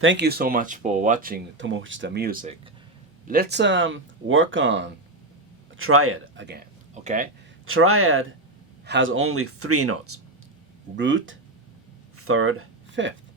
Thank you so much for watching Tomofuchita Music. Let's work on Triad again, okay? Triad has only 3 notes: root, third, fifth.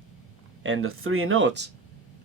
And the 3 notes,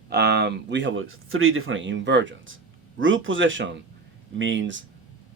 we have 3 different inversions. Root position means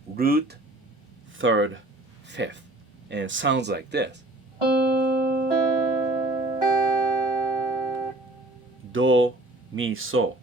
root, third, fifth. And it sounds like this. Do, mi, so.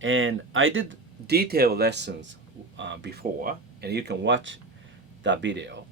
And I did detailed lessons before, and you can watch that video.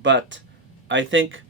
But I think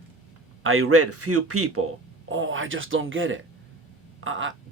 I read few people, oh, I just don't get it.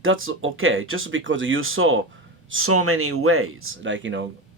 That's okay, just because you saw so many ways, like,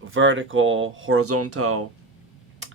vertical, horizontal,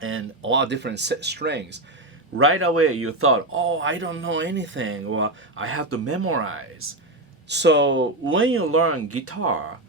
and a lot of different strings. Right away you thought, oh, I don't know anything, or I have to memorize. So when you learn guitar,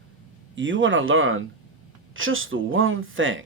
you want to learn just one thing,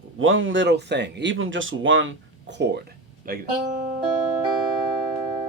one little thing, even just one chord, like that.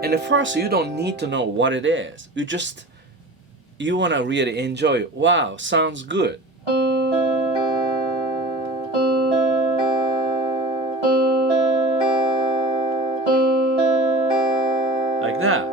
And at first you don't need to know what it is. You want to really enjoy it. Wow, sounds good. Like that.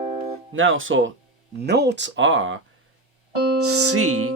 Now, so notes are C,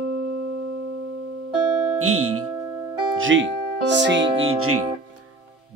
E, G, C, E, G,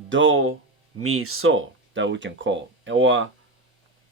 Do, Mi, So, that we can call, or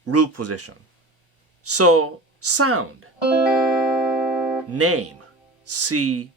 root position. So sound, name, C,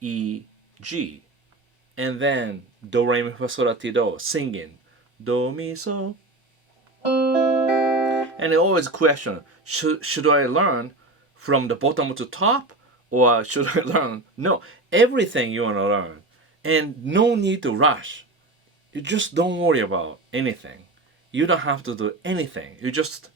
E, G, and then Do, Re, Mi, Fa, Sol, La, Ti, Do, singing, Do, Mi, So. And they always question, should I learn from the bottom to top, or should I learn? No, everything you want to learn, and no need to rush. You just don't worry about anything. You don't have to do anything. You just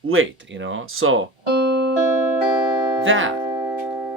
wait, So that.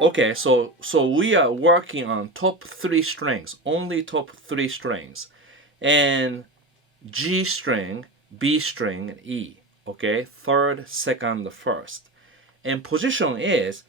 Okay, so we are working on top 3 strings, only top 3 strings, and G string, B string, and E. Okay, third, second, first. And position is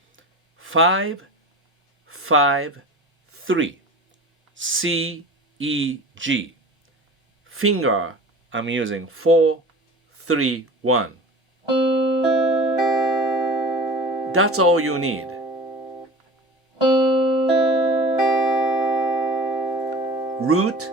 5, 5, 3. C, E, G. Finger, I'm using 4, 3, 1. That's all you need. Root,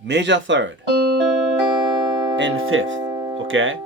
major third, and fifth. Okay?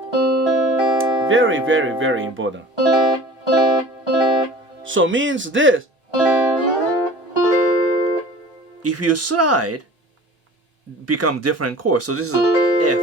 Very, very, very important. So means this. If you slide, become different chords. So this is F.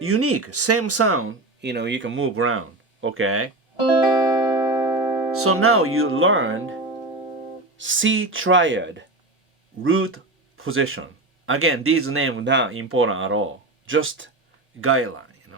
Unique, same sound, you can move around. Okay? So now you learned C Triad, root position. Again, these names are not important at all. Just guideline,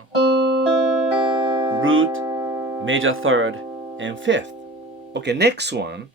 Root, major third, and fifth. Okay, next one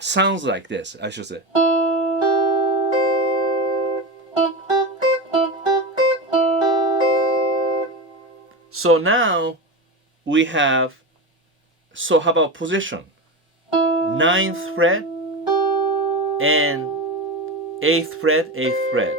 sounds like this, I should say. So now we have, so how about position? 9th fret and 8th fret, 8th fret.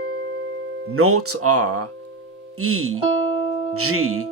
Notes are E, G,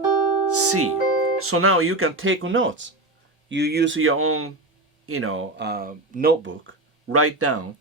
C. So now you can take notes. You use your own, notebook, write down.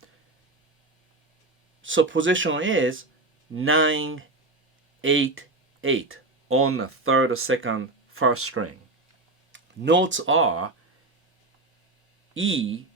So position is 9, 8, 8 on the third, second, first string. Notes are E,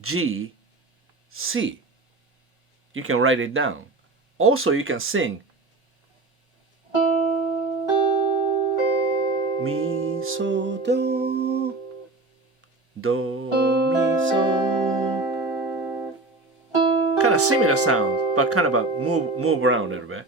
G, C. You can write it down. Also, you can sing. Mi, so, do, do, mi, so. Kind of similar sounds, but kind of move around a little bit.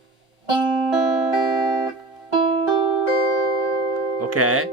Okay?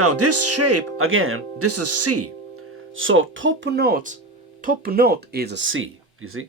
Now this shape, again, this is C. So top note is a C, you see?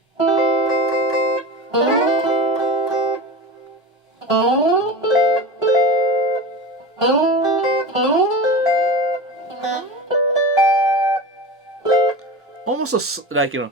Almost like, you know.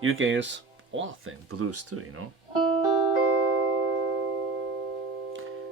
You can use a lot of things, blues too, you know.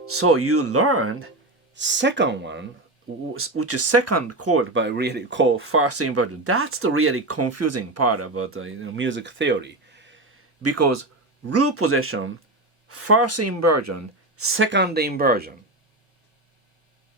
So you learned second one, which is second chord, but really called first inversion. That's the really confusing part about music theory, because root position, first inversion, second inversion.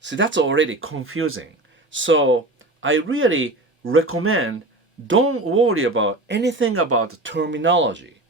See, that's already confusing. So I really recommend don't worry about anything about the terminology,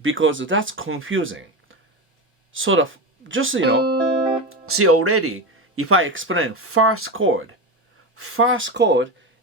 because that's confusing. Sort of, just, you know, see already, if I explain first chord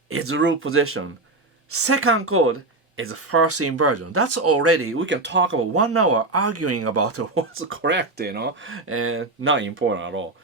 is root position, second chord is first inversion. That's already, we can talk about 1 hour arguing about what's correct, you know, and not important at all.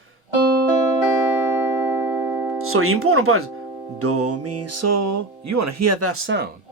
So important part is do, mi, so. You want to hear that sound.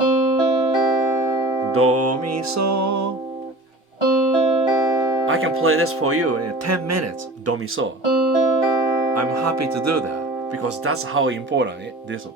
Do, mi, so. I can play this for you in 10 minutes. Do, mi, so. I'm happy to do that because that's how important this is.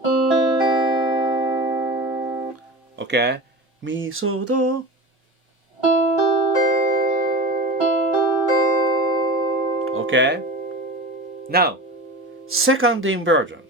Okay? Mi, so, do. Okay? Now, second inversion.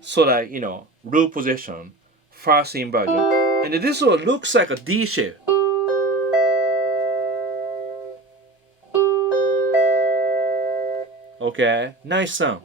So that, you know, root position, first inversion. And this one looks like a D shape. Okay, nice sound.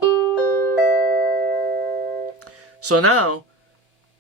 So now,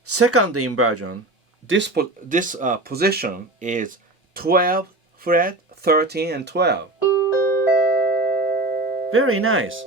second inversion, this position is 12 fret, 13 and 12. Very nice.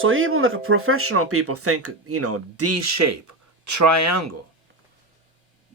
So even like a professional people think, you know, D shape, triangle.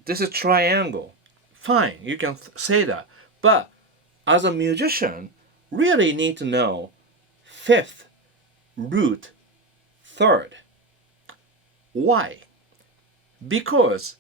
This is triangle. Fine, you can say that. But as a musician, really need to know fifth, root, third. Why? Because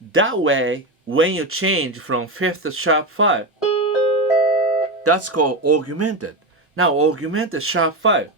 that way, when you change from fifth to sharp 5, that's called augmented. Now augmented sharp 5.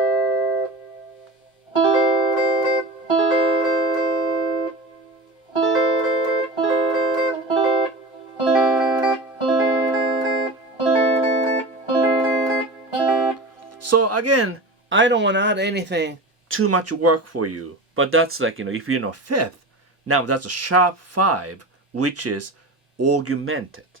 So again, I don't want to add anything too much work for you, but that's like, you know, if you know fifth, now that's a sharp 5, which is augmented.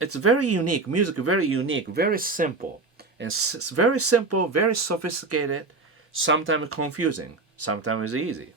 It's very unique, music very unique, very simple. And it's very simple, very sophisticated, sometimes confusing, sometimes easy.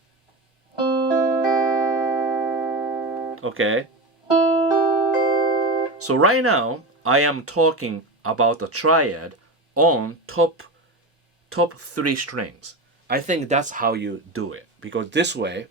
Okay? So right now, I am talking about the triad on top 3 strings. I think that's how you do it, because this way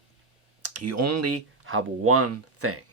you only have one thing.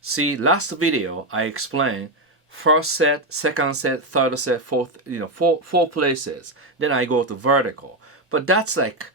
See, last video I explained first set, second set, third set, fourth, you know, four places. Then I go to vertical. But that's like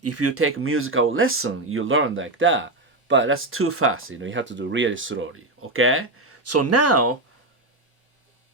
if you take musical lesson, you learn like that. But that's too fast, you know, you have to do really slowly. Okay? So now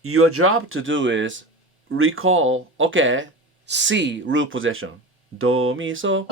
your job to do is recall, okay, C, root position. Do, mi, so.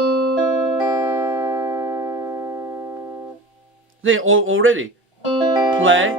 Then already play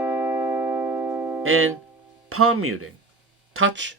and palm muting. Touch.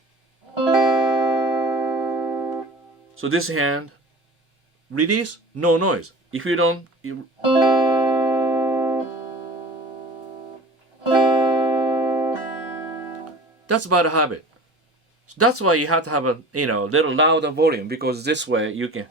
So this hand, release, no noise. If you don't, that's about a habit. So that's why you have to have a, you know, little louder volume, because this way you can.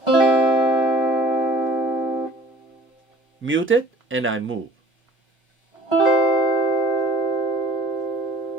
mute it, and I move.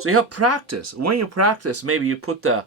So you have practice. When you practice, maybe you put the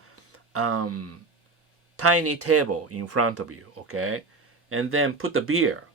tiny table in front of you, okay? And then put the beer.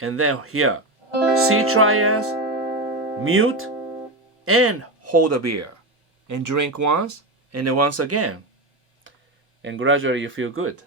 And then here, C triads, mute, and hold the beer. And drink once, and then once again. And gradually you feel good.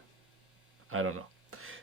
I don't know.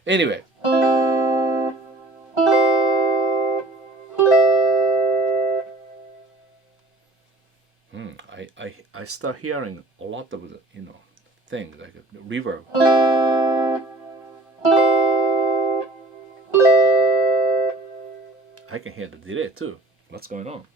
Anyway. I start hearing a lot of things like a reverb. I can hear the delay too. What's going on?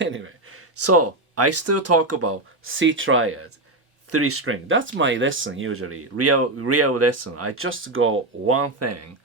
Anyway, so I still talk about C triads, 3 string. That's my lesson usually, real lesson. I just go one thing,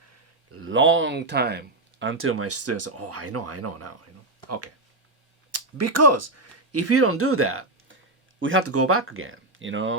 long time until my students say, oh, I know now. Okay. Because if you don't do that, we have to go back again,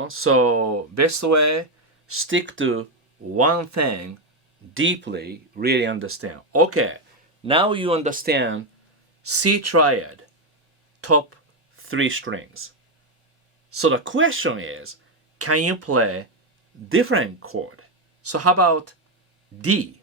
So best way, stick to one thing deeply, really understand. Okay, now you understand C triad, top 3 strings. So the question is, can you play different chord? So how about D?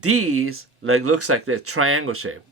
D is looks like the triangle shape.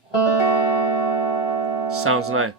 Sounds like.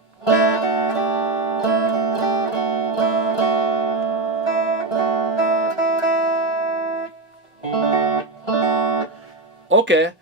Okay,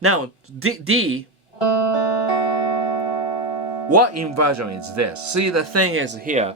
now D, what inversion is this? See, the thing is here,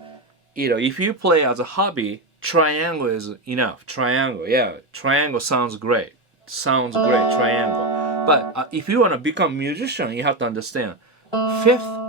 if you play as a hobby, triangle is enough. Triangle, yeah, triangle sounds great. Triangle. But if you want to become a musician, you have to understand 5th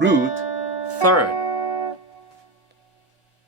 root 3rd.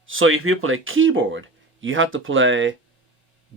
So if you play keyboard, you have to play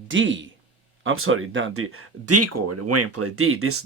D. I'm sorry, not D. D chord when you play D. This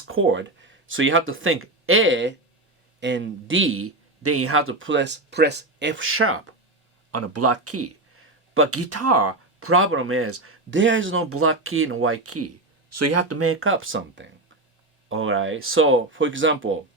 chord. So you have to think A and D. Then you have to press F sharp on a black key. But guitar problem is there is no black key and white key. So you have to make up something. All right. So for example,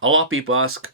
a lot of people ask,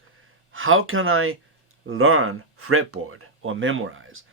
how can I learn fretboard or memorize?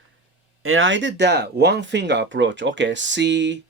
And I did that one finger approach. Okay, C,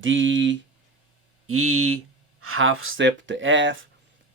D, E, half step to F,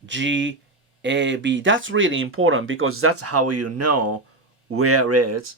G, A, B. That's really important because that's how you know where is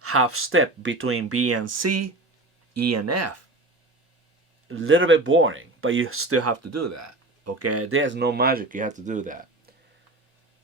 half step between B and C, E and F. A little bit boring, but you still have to do that. Okay, there's no magic, you have to do that.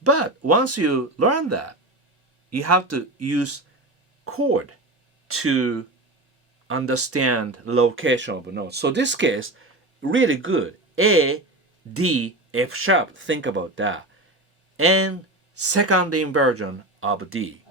But once you learn that, you have to use chord to understand location of a note. So this case, really good. A, D, F sharp. Think about that. And second inversion of D.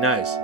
Nice.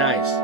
Nice.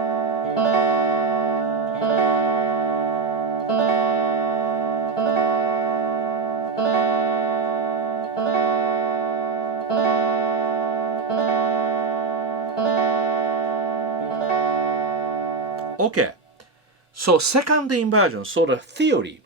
Okay, so second inversion, so the theory,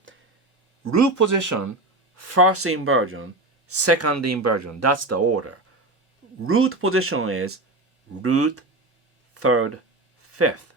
root position, first inversion, second inversion, that's the order. Root position is root, 3rd, 5th.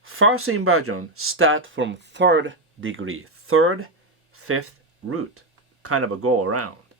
First inversion start from 3rd degree, 3rd, 5th root, kind of a go around.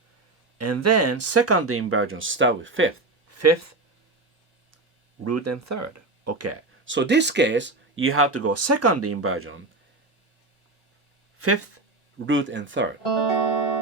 And then second inversion start with 5th, 5th, root and 3rd. Okay. So this case, you have to go second inversion, 5th, root, and 3rd.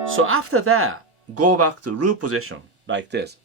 So after that, go back to root position like this.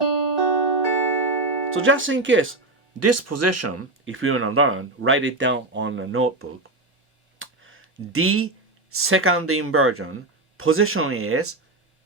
So just in case, this position, if you want to learn, write it down on a notebook. D, second inversion, position is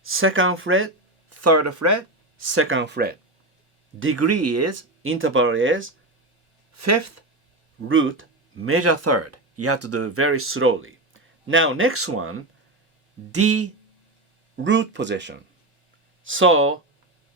2nd fret, 3rd fret, 2nd fret. Degree is, interval is 5th root, major 3rd. You have to do it very slowly. Now next one, D root position. So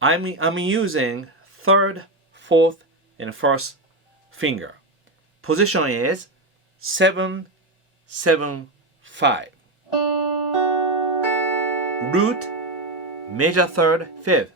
I'm using 3rd, 4th, and 1st finger. Position is 7, 7, 5. Root, major third, fifth.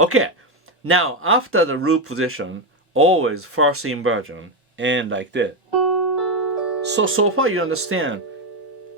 Okay, now after the root position, always first inversion and like this. So far you understand,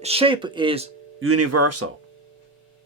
shape is universal.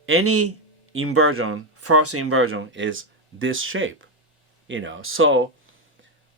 Any inversion, first inversion is this shape, So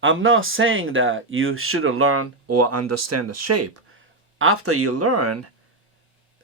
I'm not saying that you should learn or understand the shape. After you learn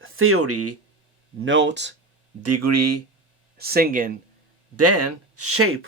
theory, notes, degree, singing, then shape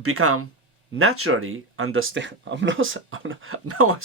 become naturally understand. Now I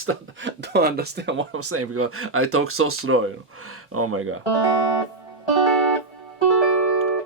don't understand what I'm saying because I talk so slow. Oh my god.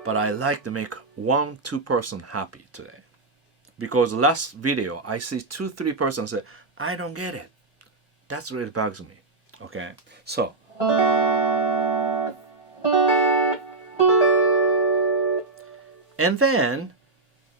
But I like to make 1-2 person happy today. Because last video I see 2-3 persons say, I don't get it. That's really bugs me. Okay, so and then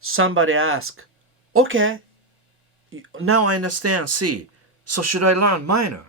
somebody asked, okay, now I understand C, so should I learn minor?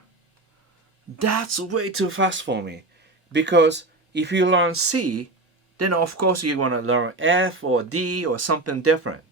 That's way too fast for me, because if you learn C, then of course you're gonna learn F or D or something different,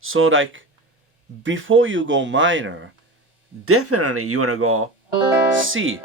So like before you go minor, definitely you wanna go C,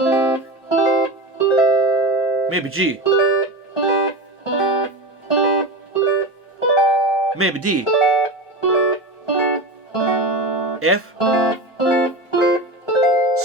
maybe G, maybe D, F,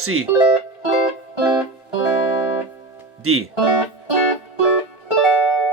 C, D,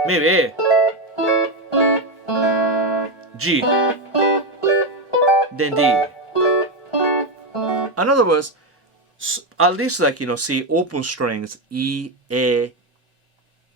maybe A, G, then D. In other words, at least like see open strings E, A,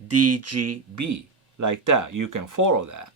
D, G, B, like that. You can follow that.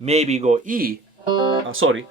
Maybe go E. Sorry.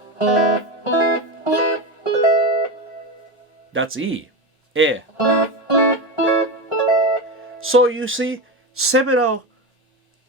That's E. A. So you see several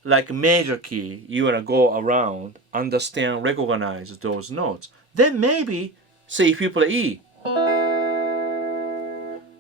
like major key you wanna go around, understand, recognize those notes. Then maybe say if you play E.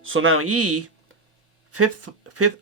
So now E, fourth, fifth,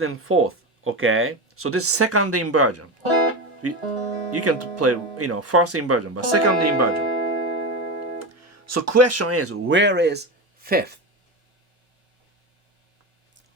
and fourth. Okay. So this second inversion. You can play, first inversion, but second inversion. So question is, where is fifth?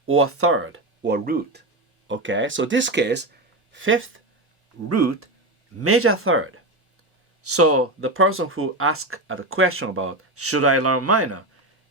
Or third, or root? Okay, so this case, fifth, root, major third. So the person who asked a question about, should I learn minor?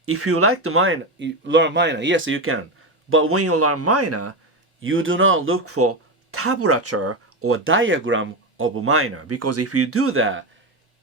If you like to learn minor, yes, you can. But when you learn minor, you do not look for tablature or diagram of minor, because if you do that,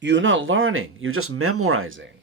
you're not learning, you're just memorizing.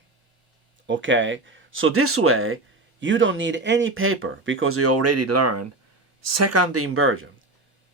Okay, so this way you don't need any paper because you already learned second inversion.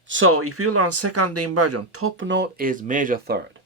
So if you learn second inversion, top note is major third.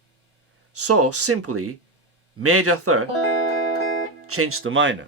So simply major third change to minor.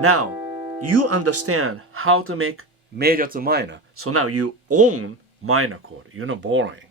Now you understand how to make major to minor. So now you own minor chord. You're not borrowing.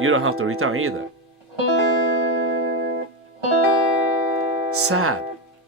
You don't have to return either. Sad,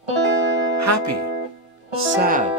happy, sad,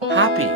happy,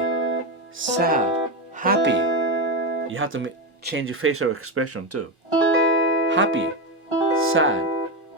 sad, happy. You have to change your facial expression too. Happy, sad,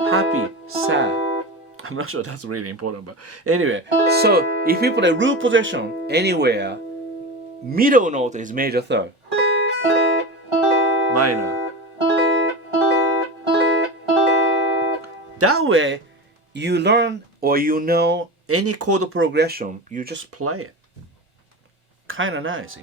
happy, sad. I'm not sure that's really important, but anyway. So if you play root position anywhere, middle note is major third, minor. That way, you learn or you know any chord progression, you just play it. Kind of nice,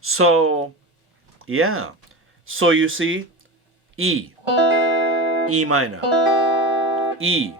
So, yeah. So you see, E, E minor, E,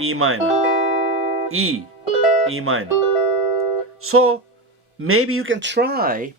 E minor, E, E minor. So maybe you can try.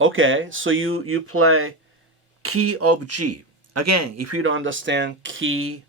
Okay, so you play key of G. Again, if you don't understand key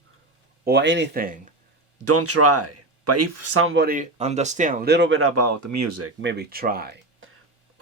or anything, don't try. But if somebody understand a little bit about the music, maybe try.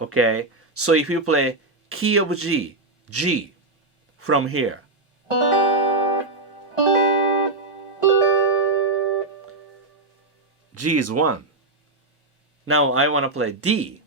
Okay, so if you play key of G, G from here, G is 1. Now I want to play D.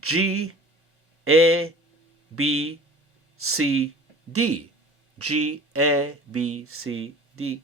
G, A, B, C, D. G, A, B, C, D.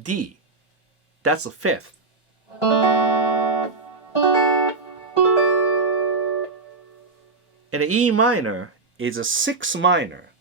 D. That's a 5th. And E minor is a 6 minor.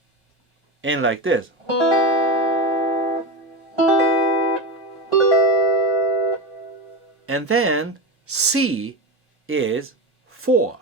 And like this. And then C is 4.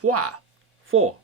Hua. 4.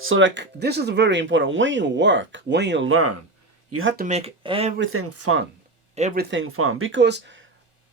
So like this is very important. When you work, when you learn, you have to make everything fun. Everything fun. Because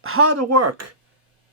hard work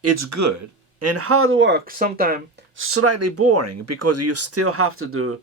is good. And hard work sometimes slightly boring because you still have to do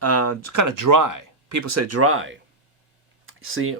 kind of dry. People say dry. See,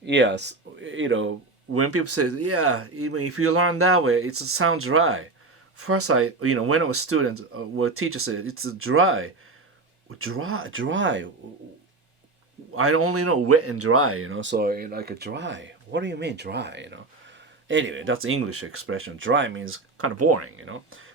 yes, you know, when people say, yeah, even if you learn that way, it sounds dry. First, when I was a student, what teacher said, it's dry. Dry. I only know wet and dry, so like a dry. What do you mean dry, Anyway, that's English expression. Dry means kind of boring,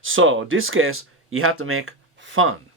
So this case, you have to make fun,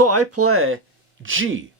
So I play G.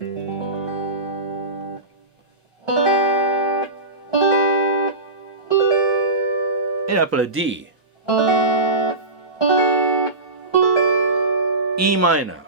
And I play D. E minor.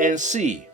And C.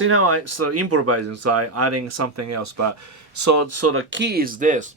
See now I so improvising, so I adding something else. But so the key is this: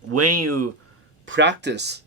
when you practice,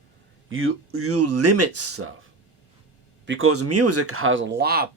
you limit stuff, because music has a lot,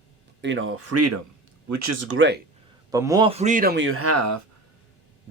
freedom, which is great. But more freedom you have,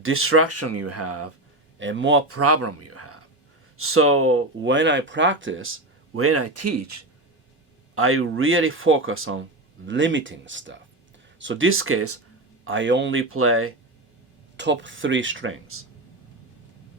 distraction you have, and more problem you have. So when I practice, when I teach, I really focus on limiting stuff. So this case, I only play top 3 strings.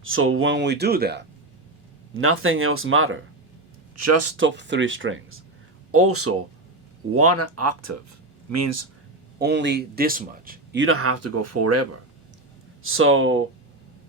So when we do that, Nothing else matter. Just top 3 strings. Also, 1 octave means only this much. You don't have to go forever. So,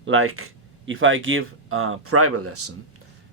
like if I give a private lesson,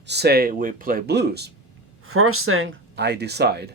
say we play blues, first thing I decide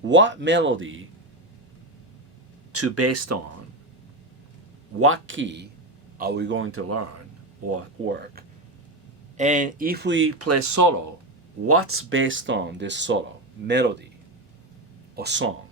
what melody to based on, what key are we going to learn or work. And if we play solo, what's based on this solo, melody or song.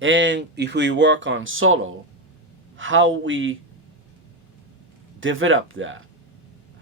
And if we work on solo, how we develop that,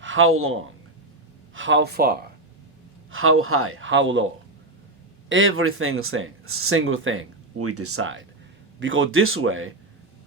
how long, how far, how high, how low. Everything, single thing we decide. Because this way,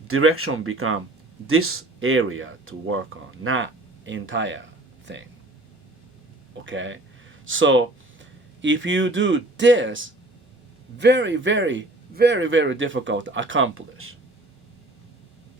direction become this area to work on, not entire thing. Okay? So, if you do this, very, very, very, very difficult to accomplish.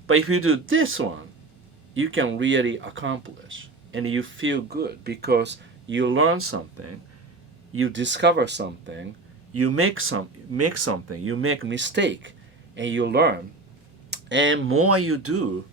But if you do this one, you can really accomplish. And you feel good because you learn something, you discover something, you make something, you make mistake, and you learn. And more you do,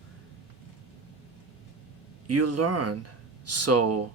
you learn, so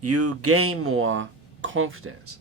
you gain more confidence.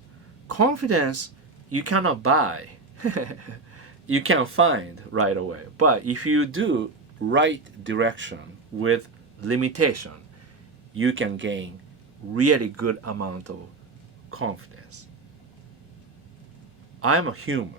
Confidence you cannot buy. You can find right away. But if you do right direction with limitation, you can gain really good amount of confidence. I'm a human.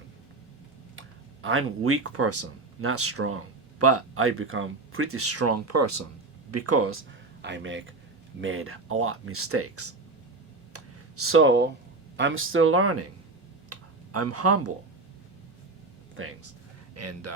I'm a weak person, not strong. But I become pretty strong person because I made a lot of mistakes. So I'm still learning. I'm humble things, and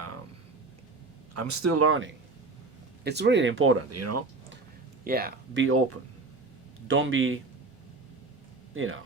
I'm still learning. It's really important, you know. Yeah, be open. Don't be, you know,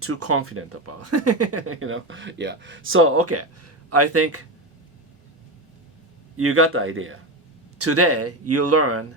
too confident about, you know. Yeah. So okay, I think you got the idea. Today you learn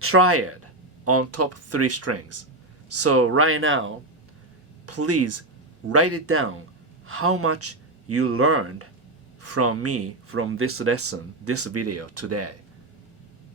triad on top 3 strings. So right now, please write it down how much you learned from me from this lesson, this video today.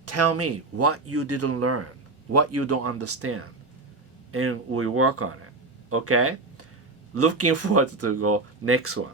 Tell me what you didn't learn, what you don't understand, and we work on it. Okay? Looking forward to go next one.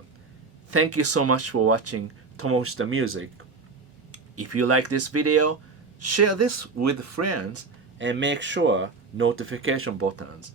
Thank you so much for watching Tomoshita Music. If you like this video, share this with friends and make sure notification buttons.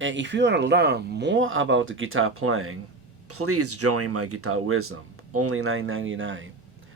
And if you want to learn more about the guitar playing, please join my Guitar Wisdom, only $9.99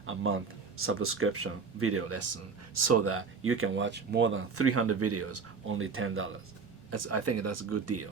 a month subscription video lesson, so that you can watch more than 300 videos, only $10. I think that's a good deal.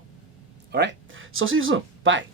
Alright, so see you soon. Bye.